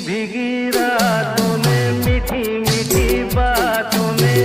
भीगी रातों में, मीठी मीठी बातों में,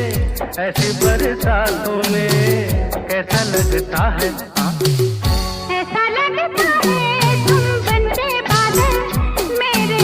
ऐसी बरसातों में कैसा लगता है, ऐसा लगता है तुम बनते बादल मेरे।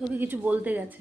তোকে কিছু বলতে গেছে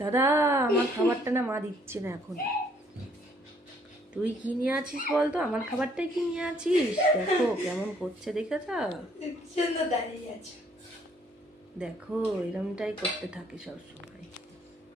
দাদা, আমার খাবারটা না মা দিচ্ছে না এখন। তুই কি নিয়ে আছিস বলতো? আমার খাবারটাই কি নিয়ে আছিস? দেখো কেমন করছে, দেখেছ? দেখো এরমটাই করতে থাকে সবসময়।